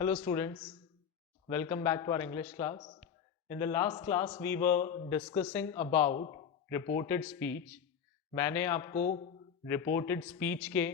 Hello students, welcome back to our English class. In the last class we were discussing about reported speech. मैंने आपको reported speech के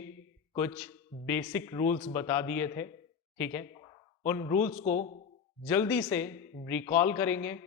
कुछ basic rules बता दिए थे, ठीक है? उन rules को जल्दी से recall करेंगे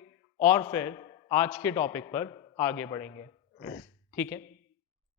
और फिर आज के टॉपिक पर आगे बढ़ेंगे, ठीक है?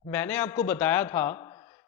मैंने आपको बताया था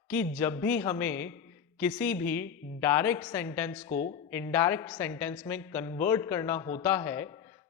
कि जब भी हमें किसी भी डायरेक्ट सेंटेंस को इनडायरेक्ट सेंटेंस में कन्वर्ट करना होता है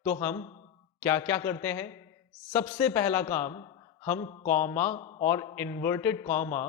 तो हम क्या क्या करते हैं। सबसे पहला काम, हम कॉमा और इन्वर्टेड कॉमा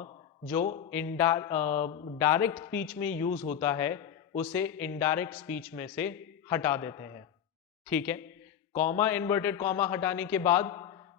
जो डायरेक्ट स्पीच में यूज होता है उसे इनडायरेक्ट स्पीच में से हटा देते हैं, ठीक है। कॉमा इन्वर्टेड कॉमा हटाने के बाद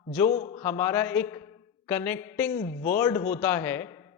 जो हमारा एक कनेक्टिंग वर्ड होता है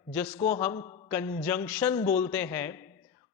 जिसको हम कंजंक्शन बोलते हैं,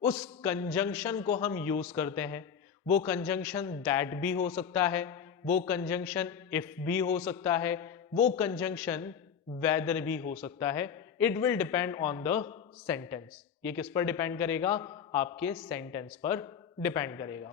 उस कंजंक्शन को हम यूज करते हैं। वो कंजंक्शन दैट भी हो सकता है, वो कंजंक्शन इफ भी हो सकता है, वो कंजंक्शन वेदर भी हो सकता है। It will depend on the sentence. ये किस पर डिपेंड करेगा? आपके सेंटेंस पर डिपेंड करेगा।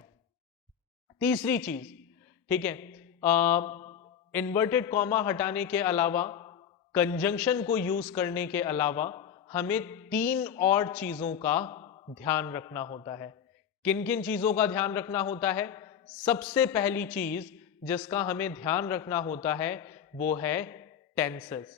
तीसरी चीज, ठीक है, इन्वर्टेड कॉमा हटाने के अलावा, कंजंक्शन को यूज करने के अलावा हमें तीन और चीजों का ध्यान रखना होता है। किन किन चीजों का ध्यान रखना होता है? सबसे पहली चीज जिसका हमें ध्यान रखना होता है वो है टेंसेस।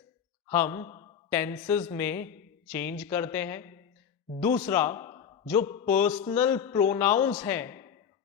हम टेंसेस में चेंज करते हैं। दूसरा, जो पर्सनल प्रोनाउंस हैं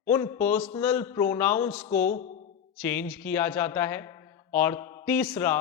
उन पर्सनल प्रोनाउंस को चेंज किया जाता है। और तीसरा,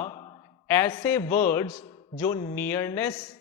ऐसे वर्ड्स जो नियरनेस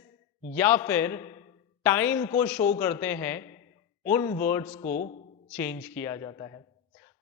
या फिर टाइम को शो करते हैं उन वर्ड्स को चेंज किया जाता है।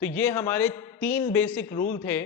तो ये हमारे तीन बेसिक रूल थे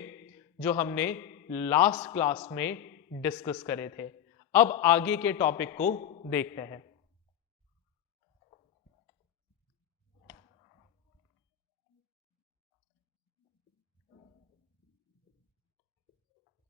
जो हमने लास्ट क्लास में डिस्कस करे थे। अब आगे के टॉपिक को देखते हैं।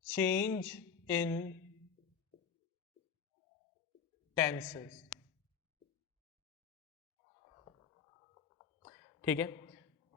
चेंज इन टेंसेस, ठीक है।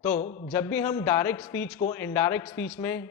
तो जब भी हम डायरेक्ट स्पीच को इनडायरेक्ट स्पीच में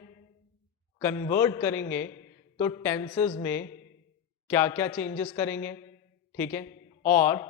कन्वर्ट करेंगे तो टेंसेस में क्या क्या चेंजेस करेंगे, ठीक है, और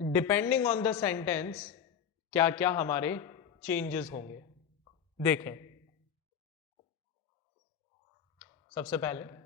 डिपेंडिंग ऑन द सेंटेंस क्या क्या हमारे चेंजेस होंगे। देखें, सबसे पहले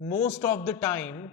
most of the time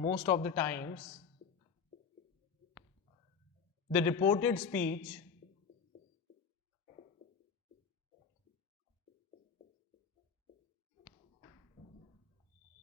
most of the times the reported speech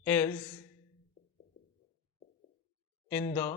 is in the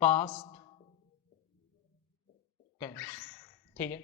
past tense, ठीक है।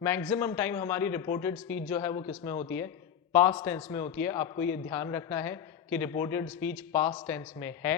मैक्सिमम टाइम हमारी रिपोर्टेड स्पीच जो है वो किस में होती है? पास्ट टेंस में होती है। आपको ये ध्यान रखना है कि रिपोर्टेड स्पीच पास्ट टेंस में है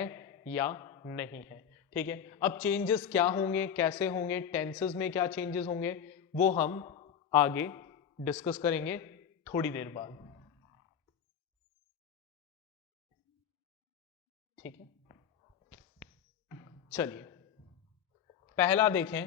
या नहीं है, ठीक है। अब चेंजेस क्या होंगे, कैसे होंगे, टेंसेस में क्या चेंजेस होंगे, वो हम आगे डिस्कस करेंगे थोड़ी देर बाद, ठीक है। चलिए पहला देखें।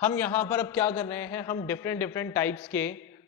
हम यहां पर अब क्या कर रहे हैं, हम डिफरेंट डिफरेंट टाइप्स के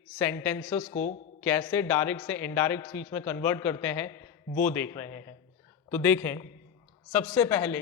सेंटेंसेस को कैसे डायरेक्ट से इनडायरेक्ट स्पीच में कन्वर्ट करते हैं वो देख रहे हैं। तो देखें, सबसे पहले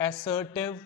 assertive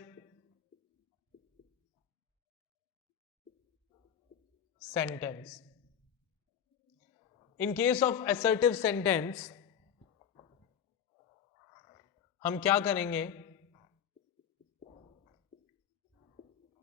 sentence। in case of assertive sentence हम क्या करेंगे,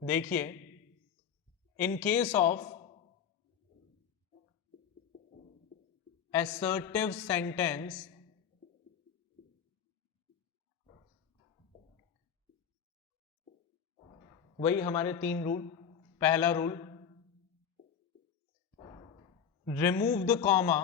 देखिए, in case of assertive sentence वही हमारे तीन रूल। पहला rule, remove the comma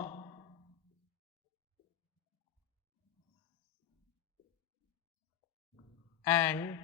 and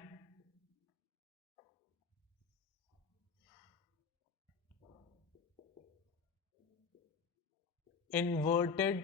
inverted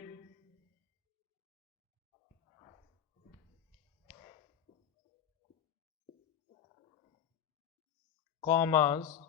commas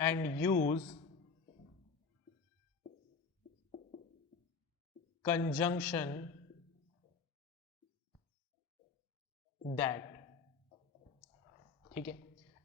and use conjunction that। ठीक है,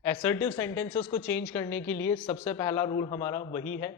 assertive sentences को चेंज करने के लिए सबसे पहला रूल हमारा वही है,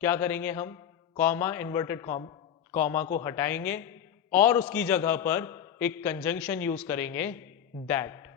क्या करेंगे हम, कॉमा इन्वर्टेड कॉमा को हटाएंगे और उसकी जगह पर एक कंजंक्शन यूज करेंगे that.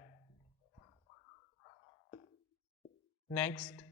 Next,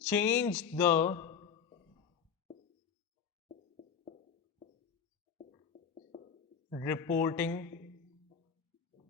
change the reporting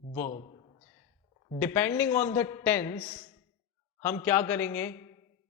verb। Depending on the tense हम क्या करेंगे,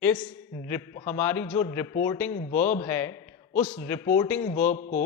इस हमारी जो रिपोर्टिंग वर्ब है उस रिपोर्टिंग वर्ब को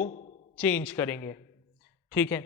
चेंज करेंगे। ठीक है,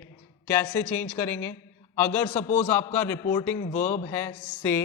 कैसे चेंज करेंगे, अगर सपोज आपका रिपोर्टिंग वर्ब है से,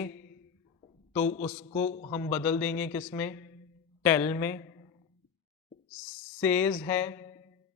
तो उसको हम बदल देंगे किसमें, टेल में। सेज है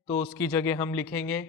तो उसकी जगह हम लिखेंगे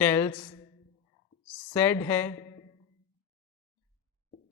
टेल्स। सेड है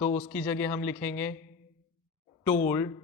तो उसकी जगह हम लिखेंगे टोल्ड।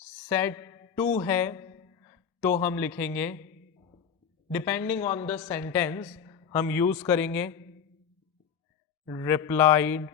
सेड टू है तो हम लिखेंगे, डिपेंडिंग ऑन द सेंटेंस हम यूज करेंगे replied,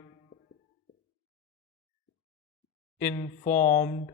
informed,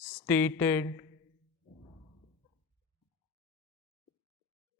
stated,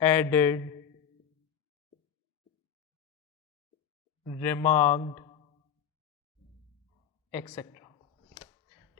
added, remarked, etcetera.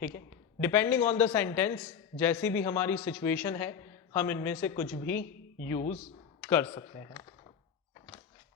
ठीक है, डिपेंडिंग ऑन द सेंटेंस, जैसी भी हमारी सिचुएशन है हम इनमें से कुछ भी यूज कर सकते हैं।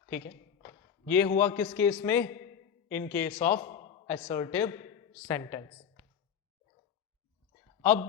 ठीक है, ये हुआ किस केस में, in case of assertive sentence. अब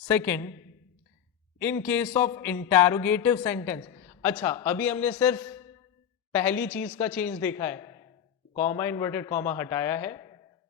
second, in case of interrogative sentence. अच्छा, अभी हमने सिर्फ पहली चीज का चेंज देखा है, कॉमा इन्वर्टेड कॉमा हटाया है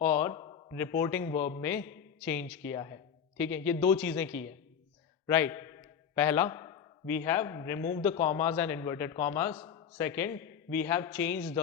और रिपोर्टिंग वर्ब में चेंज किया है। ठीक है, ये दो चीजें की है, राइट। पहला, we have remove the commas and inverted commas. Second, we have change the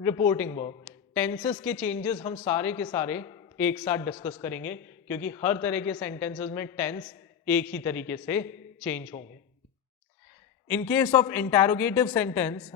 reporting verb. Tenses के चेंजेस हम सारे के सारे एक साथ डिस्कस करेंगे, क्योंकि हर तरह के सेंटेंसेस में टेंस एक ही तरीके से चेंज होंगे। इन case of interrogative sentence,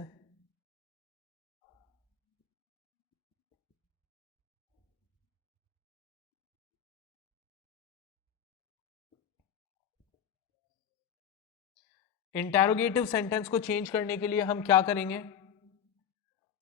interrogative sentence को चेंज करने के लिए हम क्या करेंगे,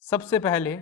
सबसे पहले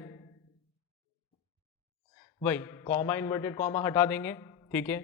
वही कॉमा इन्वर्टेड कॉमा हटा देंगे। ठीक है,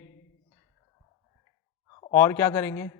और क्या करेंगे,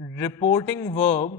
रिपोर्टिंग वर्ब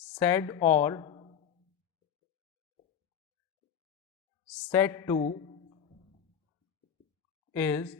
सेड और said to is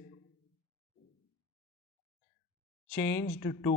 changed to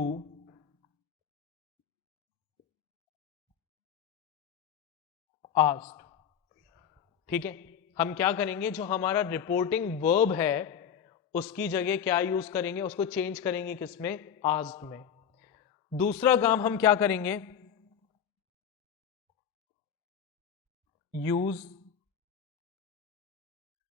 asked। ठीक है, हम क्या करेंगे, जो हमारा रिपोर्टिंग वर्ब है उसकी जगह क्या यूज करेंगे, उसको चेंज करेंगे किसमें, आस्क्ड में। दूसरा काम हम क्या करेंगे, यूज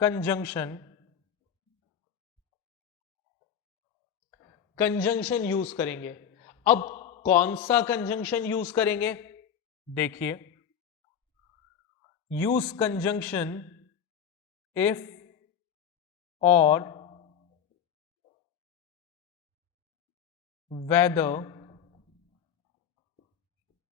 कंजंक्शन। कंजंक्शन यूज करेंगे। अब कौन सा कंजंक्शन यूज करेंगे, देखिए, यूज कंजंक्शन इफ और whether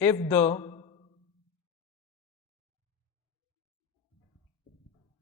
if the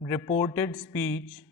reported speech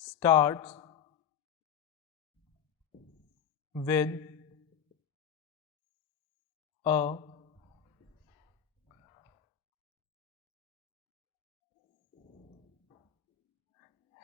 starts with a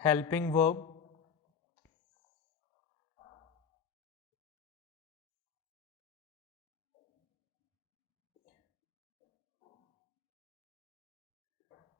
helping verb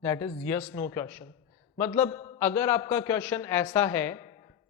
that is yes no question. मतलब अगर आपका क्वेश्चन ऐसा है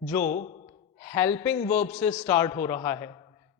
जो हेल्पिंग वर्ब से स्टार्ट हो रहा है,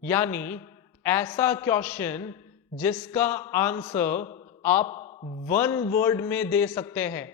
यानी ऐसा क्वेश्चन जिसका आंसर आप वन वर्ड में दे सकते हैं,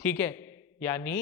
ठीक है, यानी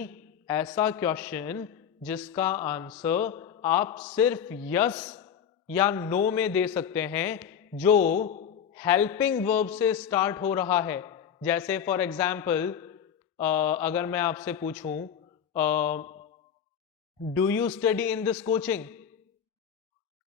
ऐसा क्वेश्चन जिसका आंसर आप सिर्फ यस या नो में दे सकते हैं, जो हेल्पिंग वर्ब से स्टार्ट हो रहा है। जैसे फॉर एग्जाम्पल अगर मैं आपसे पूछूं do you study in this coaching,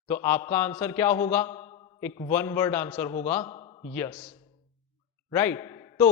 तो आपका आंसर क्या होगा? एक वन वर्ड आंसर होगा यस, राइट। तो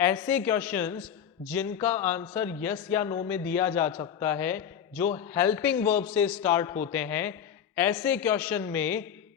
ऐसे क्वेश्चंस जिनका आंसर यस या नो में दिया जा सकता है, जो हेल्पिंग वर्ब से स्टार्ट होते हैं, ऐसे क्वेश्चन में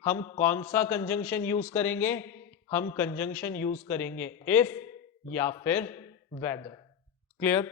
हम कौन सा कंजंक्शन यूज करेंगे? हम कंजंक्शन यूज करेंगे इफ या फिर वेदर। क्लियर?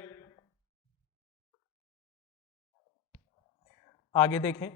आगे देखें।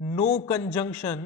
No conjunction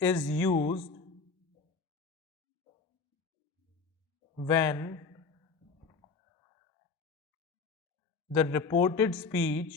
is used when the reported speech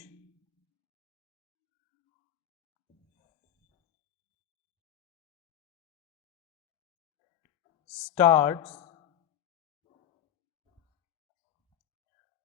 starts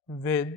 with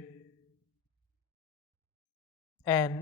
an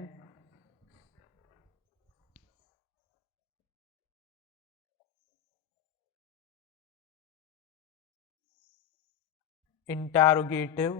interrogative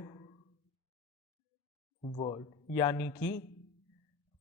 word, यानी कि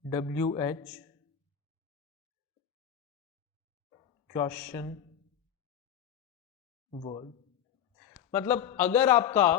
WH क्वेश्चन वर्ड। मतलब अगर आपका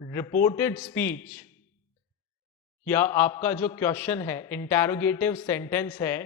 रिपोर्टेड स्पीच या आपका जो क्वेश्चन है, इंटैरोगेटिव सेंटेंस है,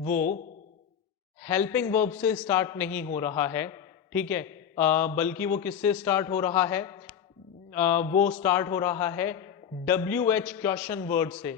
वो हेल्पिंग वर्ब से स्टार्ट नहीं हो रहा है, ठीक है, बल्कि वो किससे स्टार्ट हो रहा है? वो स्टार्ट हो रहा है WH क्वेश्चन वर्ड से।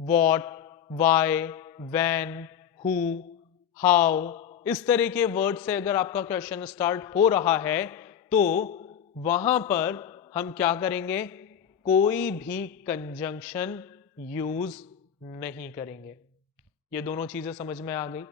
What, why, when, who, how, इस तरह के वर्ड से अगर आपका क्वेश्चन स्टार्ट हो रहा है, तो वहां पर हम क्या करेंगे? कोई भी कंजंक्शन यूज नहीं करेंगे। ये दोनों चीजें समझ में आ गई?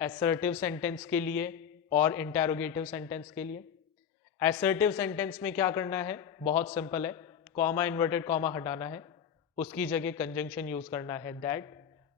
असर्टिव सेंटेंस के लिए और इंटैरोगेटिव सेंटेंस के लिए। असर्टिव सेंटेंस में क्या करना है? बहुत सिंपल है, कॉमा इन्वर्टेड कॉमा हटाना है, उसकी जगह कंजंक्शन यूज करना है दैट।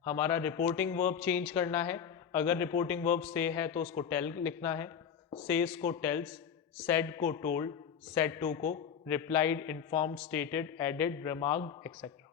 हमारा रिपोर्टिंग वर्ब चेंज करना है, अगर रिपोर्टिंग वर्ब से है तो उसको टेल लिखना है, सेज को टेल्स, सेड को टोल्ड, सेड टू को replied, informed, stated, added, remarked etcetera.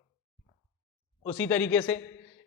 उसी तरीके से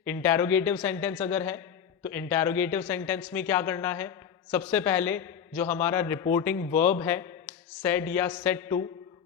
इंटैरोगेटिव सेंटेंस अगर है तो इंटैरोगेटिव सेंटेंस में क्या करना है? सबसे पहले जो हमारा रिपोर्टिंग वर्ब है सेड या सेड टू,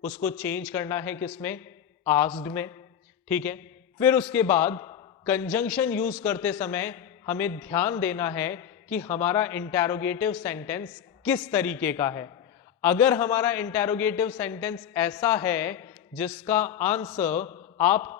उसको चेंज करना है किसमें? आस्क्ड में, ठीक है। फिर उसके बाद कंजंक्शन यूज करते समय हमें ध्यान देना है कि हमारा इंटैरोगेटिव सेंटेंस किस तरीके का है। अगर हमारा इंटैरोगेटिव सेंटेंस ऐसा है जिसका आंसर आप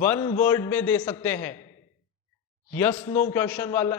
वन वर्ड में दे सकते हैं, यस नो क्वेश्चन वाला,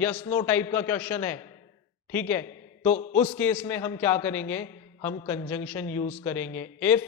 यस नो टाइप का क्वेश्चन है, ठीक है, तो उस केस में हम क्या करेंगे? हम कंजंक्शन यूज करेंगे इफ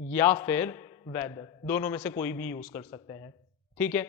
या फिर वेदर, दोनों में से कोई भी यूज कर सकते हैं, ठीक है।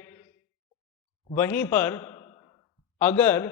वहीं पर अगर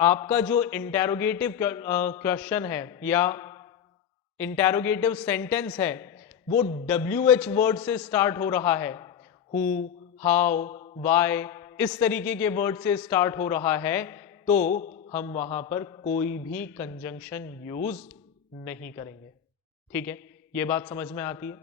आपका जो इंटैरोगेटिव क्वेश्चन है या इंटैरोगेटिव सेंटेंस है वो WH वर्ड से स्टार्ट हो रहा है, हु, हाउ, व्हाई, इस तरीके के वर्ड से स्टार्ट हो रहा है, तो हम वहां पर कोई भी कंजंक्शन यूज नहीं करेंगे, ठीक है। ये बात समझ में आती है?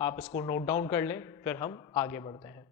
आप इसको नोट डाउन कर लें, फिर हम आगे बढ़ते हैं।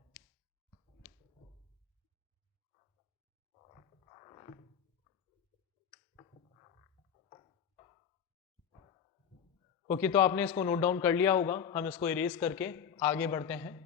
ओके, तो आपने इसको नोट डाउन कर लिया होगा, हम इसको इरेज करके आगे बढ़ते हैं।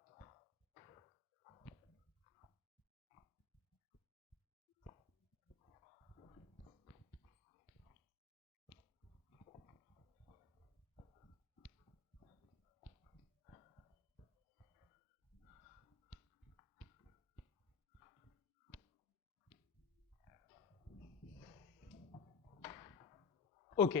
ओके,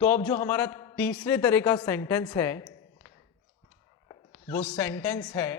तो अब जो हमारा तीसरे तरह का सेंटेंस है वो सेंटेंस है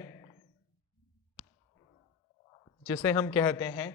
जिसे हम कहते हैं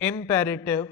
इम्पेरेटिव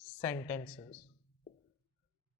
सेंटेंसेस।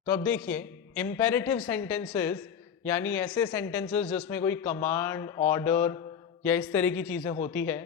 तो अब देखिए, इंपेरेटिव सेंटेंसेस यानी ऐसे सेंटेंसेस जिसमें कोई कमांड, ऑर्डर या इस तरह की चीजें होती है,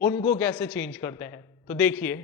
उनको कैसे चेंज करते हैं। तो देखिए,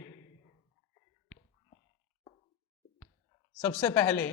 सबसे पहले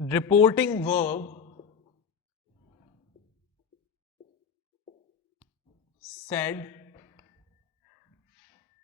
रिपोर्टिंग वर्ब सेड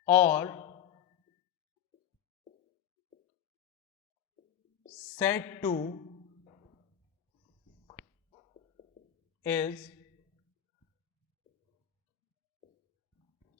और said to is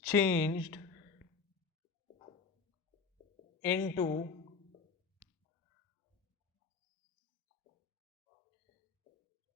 changed into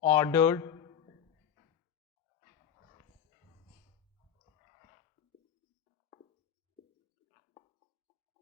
ordered,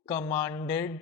commanded,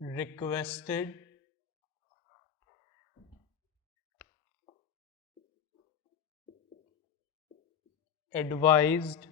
requested, advised,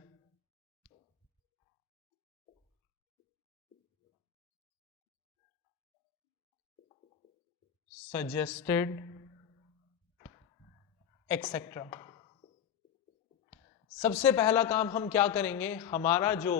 suggested, etcetera. सबसे पहला काम हम क्या करेंगे, हमारा जो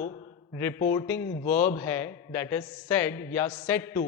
रिपोर्टिंग वर्ब है दैट इज सेड या सेड टू,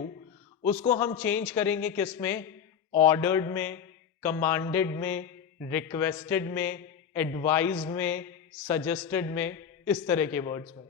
उसको हम चेंज करेंगे किस में, ऑर्डर्ड में, कमांडेड में, रिक्वेस्टेड में, एडवाइज में, सजेस्टेड में, इस तरह के वर्ड्स में।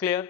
Clear.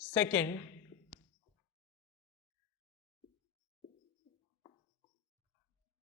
Second,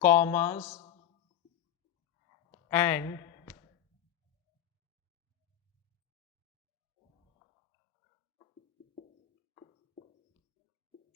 commas and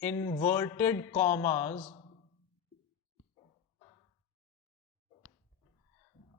inverted commas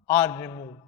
are removed.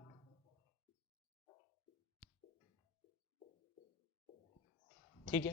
ठीक है,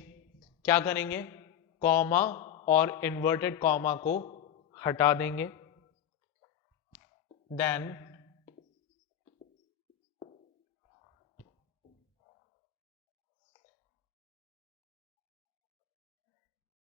क्या करेंगे, कॉमा और इन्वर्टेड कॉमा को हटा देंगे. Then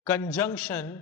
conjunction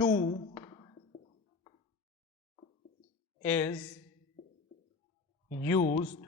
to is used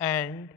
and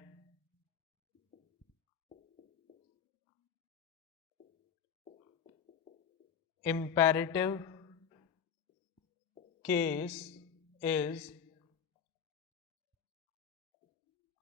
imperative case is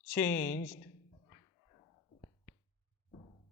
changed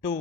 to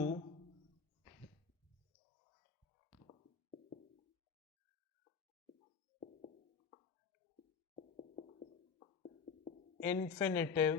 infinitive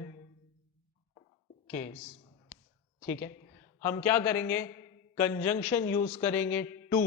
case. ठीक है, हम क्या करेंगे, कंजंक्शन यूज करेंगे टू,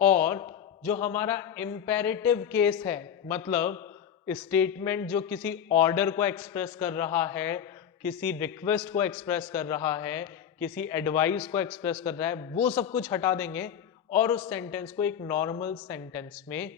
और जो हमारा इंपेरेटिव केस है, मतलब स्टेटमेंट जो किसी ऑर्डर को एक्सप्रेस कर रहा है, किसी रिक्वेस्ट को एक्सप्रेस कर रहा है, किसी एडवाइस को एक्सप्रेस कर रहा है, वो सब कुछ हटा देंगे और उस सेंटेंस को एक नॉर्मल सेंटेंस में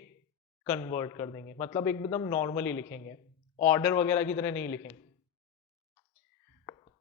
कन्वर्ट कर देंगे. मतलब एकदम नॉर्मली लिखेंगे, ऑर्डर वगैरह की तरह नहीं लिखेंगे.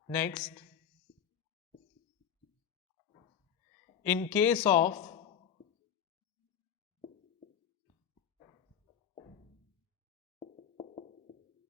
Next, in case of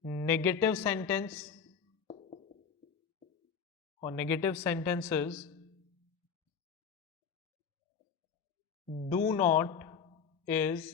negative sentence or negative sentences, do not is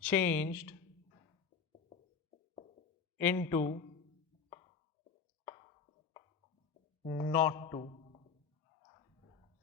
changed into not to.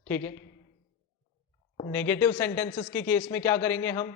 ठीक है, नेगेटिव सेंटेंसेस के केस में क्या करेंगे हम,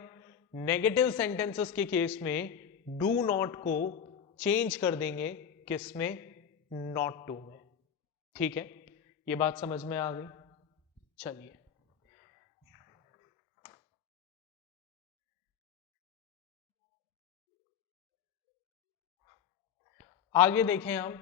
नेगेटिव सेंटेंसेस के केस में डू नॉट को चेंज कर देंगे, किसमें, नॉट टू में. ठीक है, ये बात समझ में आ गई. चलिए आगे देखें हम.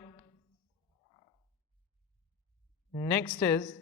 Next is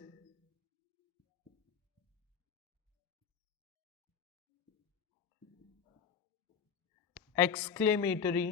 exclamatory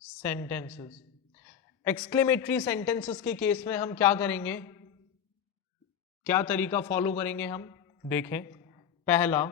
sentences. exclamatory sentences के केस में हम क्या करेंगे, क्या तरीका फॉलो करेंगे हम, देखें. पहला,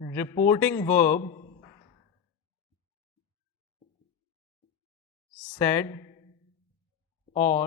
reporting verb said or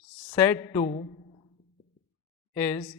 said to is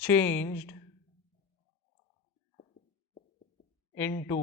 changed into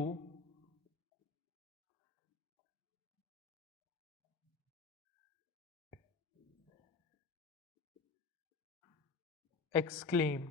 exclaim.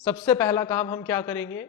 सबसे पहला काम हम क्या करेंगे,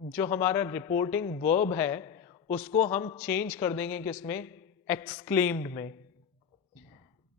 जो हमारा रिपोर्टिंग वर्ब है उसको हम चेंज कर देंगे किसमें, एक्सक्लेम्ड में.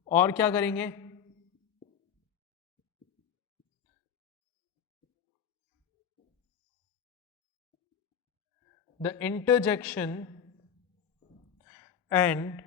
और क्या करेंगे, the interjection and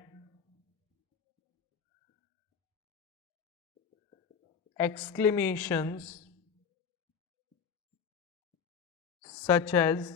exclamations such as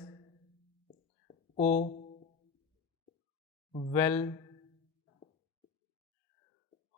oh, well,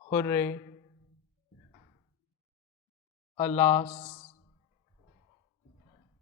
hooray, alas,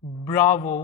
bravo,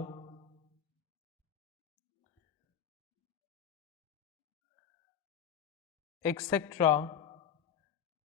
etc.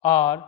are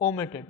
omitted.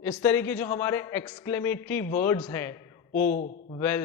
इस तरह के जो हमारे एक्सक्लेमेटरी वर्ड्स हैं, ओ, वेल,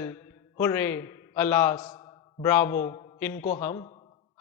हुर्रे, अलास, ब्रावो, इनको हम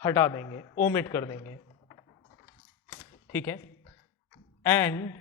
हटा देंगे, ओमिट कर देंगे, ठीक है। And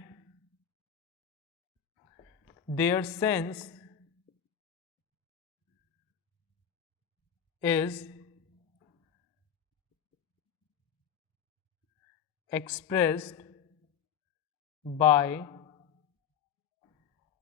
their sense is expressed by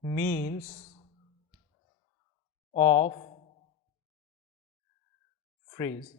means of phrase।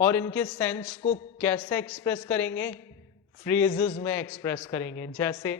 और इनके सेंस को कैसे एक्सप्रेस करेंगे? फ्रेजेस में एक्सप्रेस करेंगे। जैसे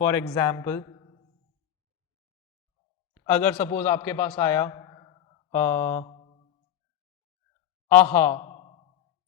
फॉर एग्जाम्पल, अगर सपोज आपके पास आया आहा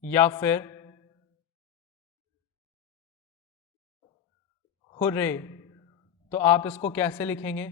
या फिर हुर्रे, तो आप इसको कैसे लिखेंगे?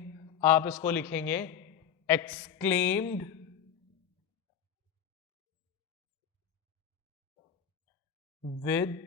आप इसको लिखेंगे एक्सक्लेम्ड विद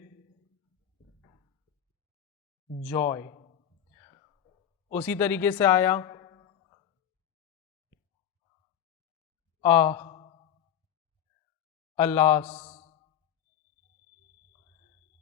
जॉय। उसी तरीके से आया अलास,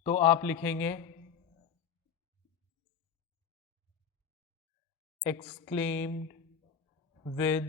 तो आप लिखेंगे exclaimed with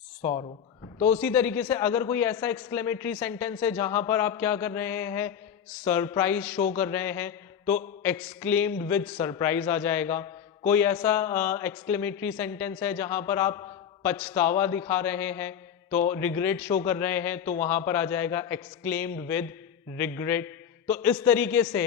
sorrow। तो उसी तरीके से अगर कोई ऐसा एक्सक्लेमेटरी सेंटेंस है जहां पर आप क्या कर रहे हैं, सरप्राइज शो कर रहे हैं, तो exclaimed with सरप्राइज आ जाएगा। कोई ऐसा एक्सक्लेमेटरी सेंटेंस है जहां पर आप पछतावा दिखा रहे हैं, तो रिग्रेट शो कर रहे हैं, तो वहां पर आ जाएगा exclaimed with regret। तो इस तरीके से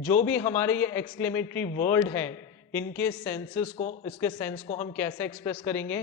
जो भी हमारे ये एक्सक्लेमेटरी वर्ड है, इनके सेंसेस को, इसके सेंस को हम कैसे एक्सप्रेस करेंगे?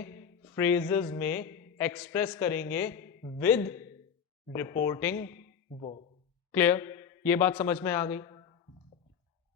फ्रेजेस में एक्सप्रेस करेंगे विद रिपोर्टिंग वर्ब। क्लियर? ये बात समझ में आ गई?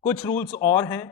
कुछ रूल्स और हैं।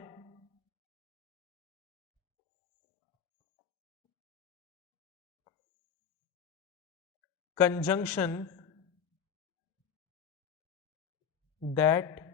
Conjunction that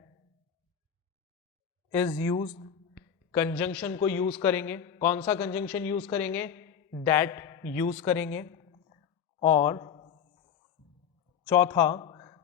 is use, conjunction को यूज करेंगे। कौन सा कंजंक्शन यूज करेंगे? दैट यूज करेंगे। और चौथा,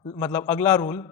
मतलब अगला rule,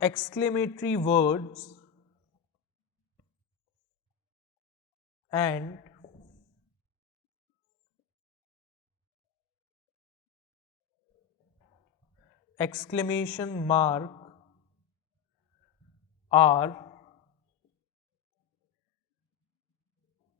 exclamatory words and exclamation mark are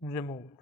removed।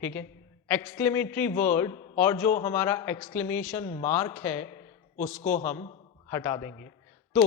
ठीक है, एक्सक्लेमेटरी वर्ड और जो हमारा एक्सक्लेमेशन मार्क है उसको हम हटा देंगे। तो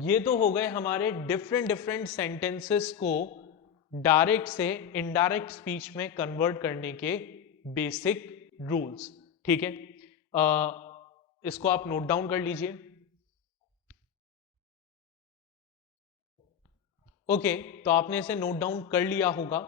ये तो हो गए हमारे डिफरेंट डिफरेंट सेंटेंसेस को डायरेक्ट से इनडायरेक्ट स्पीच में कन्वर्ट करने के बेसिक रूल्स। ठीक है, इसको आप नोट डाउन कर लीजिए। ओके, तो आपने इसे नोट डाउन कर लिया होगा।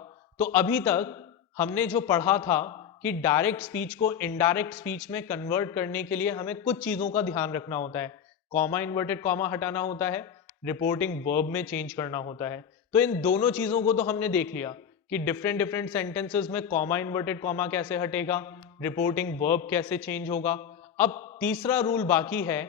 तो अभी तक हमने जो पढ़ा था कि डायरेक्ट स्पीच को इनडायरेक्ट स्पीच में कन्वर्ट करने के लिए हमें कुछ चीजों का ध्यान रखना होता है। कॉमा, इन्वर्टेड कॉमा हटाना होता है, रिपोर्टिंग वर्ब में चेंज करना होता है। तो इन दोनों चीजों को तो हमने देख लिया कि डिफरेंट डिफरेंट सेंटेंसेस में कॉमा, इन्वर्टेड कॉमा कैसे हटेगा, रिपोर्टिंग वर्ब कैसे चेंज होगा। अब तीसरा रूल बाकी है,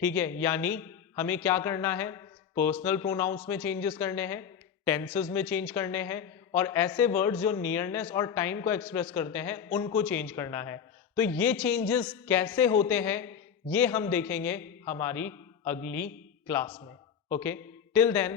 ठीक है, यानी हमें क्या करना है? पर्सनल प्रोनाउंस में चेंजेस करने हैं, टेंसेस में चेंज करने हैं, और ऐसे वर्ड्स जो नियरनेस और टाइम को एक्सप्रेस करते हैं उनको चेंज करना है। तो ये चेंजेस कैसे होते हैं ये हम देखेंगे हमारी अगली क्लास में। Okay, till then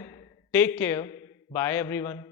take care, bye everyone.